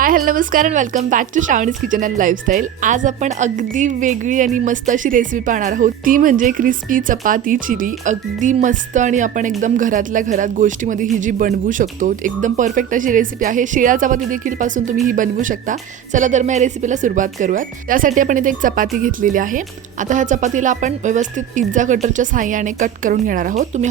हाय hello नमस्कार and welcome back to Shravani's kitchen and lifestyle. आज आपण अगदी वेगळी आणि मस्त अशी रेसिपी पाहणार आहोत, ती म्हणजे क्रिस्पी चपाती चिली। अगदी मस्त आणि आपण एकदम घरातल्या घरात गोष्टीमध्ये ही जी बनवू शकतो, एकदम परफेक्ट अशी रेसिपी आहे। शिळ्या चपाती देखील पासून तुम्ही ही बनवू शकता। चला तर मग या रेसिपीला सुरुवात करूयात। त्यासाठी आपण इथे एक चपाती घेतलेली आहे। आता ह्या चपातीला आपण व्यवस्थित पिझ्झा कटरच्या सहाय्याने कट करून घेणार आहोत। तुम्ही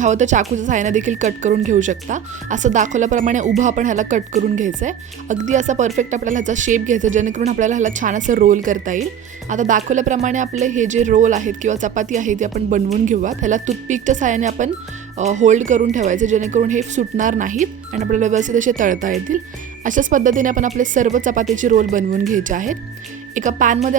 हवं तर चाकूच्या सहाय्याने देखील कट करून घेऊ शकता। असं दाखवल्याप्रमाणे उभा आपण ह्याला कट करून घ्यायचं आहे। अगदी असा परफेक्ट आपल्याला ह्याचा शेप घ्यायचा, जेणेकरून आपल्याला ह्याला छान असं रोल करता येईल। आता दाखवल्याप्रमाणे आपले हे जे रोल आहेत किंवा चपाती आहे ती आपण बनवून घेऊयात। ह्याला टूथपिकच्या सहाय्याने आपण होल्ड करून ठेवायचं, जेणेकरून हे सुटणार नाहीत आणि आपल्याला व्यवस्थित असे तळता येतील। अशाच पद्धतीने आपण आपले सर्व चपातीचे रोल बनवून घ्यायचे आहेत। एका पॅनमध्ये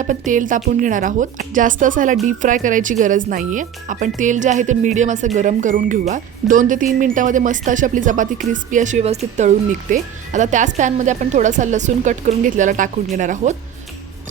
आपण तेल तापवून घेणार आहोत। जास्त असं ह्याला डीप फ्राय करायची गरज नाहीये। आपण तेल जे आहे ते मीडियम असं गरम करून घेऊया। 2 ते 3 मिनिटांमध्ये मस्त अशी आपली चपाती क्रिस्पी अशी व्यवस्थित तळून निघते। आता त्याच पॅनमध्ये आपण थोडासा लसूण कट करून घेतलेला टाकून घेणार आहोत।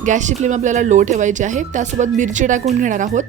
गॅसची फ्लेम आपल्याला लो ठेवायची आहे। त्यासोबत मिरची टाकून घेणार आहोत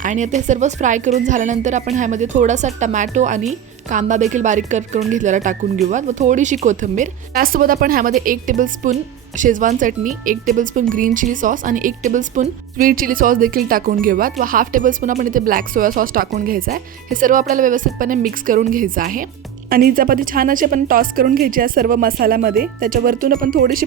आणि आता हे सर्व फ्राय करून झाल्यानंतर आपण ह्यामध्ये थोडासा टमॅटो आणि कांदा देखील बारीक कट करून घेतलेला टाकून घेऊया व थोडीशी कोथिंबीर। त्यासोबत आपण ह्यामध्ये 1 टेबलस्पून शेजवान चटणी, 1 टेबलस्पून ग्रीन चिली सॉस आणि 1 टेबलस्पून स्वीट चिली सॉस देखील टाकून घेऊयात व हाफ टेबलस्पून आपण इथे ब्लॅक सोया सॉस टाकून घ्यायचा आहे। हे सर्व आपल्याला व्यवस्थितपणे मिक्स करून घ्यायचं आहे आणि चपाती छान अशी आपण टॉस करून घ्यायची आहे सर्व मसाल्यामध्ये। त्याच्यावरतून आपण थोडीशी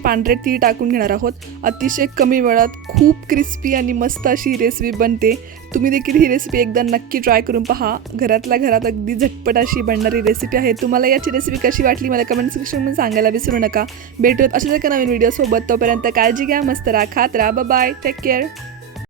पांढरे तीळ टाकून घेणार आहोत। अतिशय कमी वेळात खूप क्रिस्पी आणि मस्त अशी रेसिपी बनते। तुम्ही देखील ही रेसिपी एकदा नक्की ट्राय करून पहा। घरातल्या घरात अगदी झटपट अशी बनणारी रेसिपी आहे। तुम्हाला याची रेसिपी कशी वाटली मला कमेंट सेक्शनमध्ये सांगायला विसरू नका। भेटूयात अशाच एका नवीन व्हिडिओसोबत। तोपर्यंत काळजी घ्या, मस्त राहा, खात राहा, बाय बाय, टेक केअर।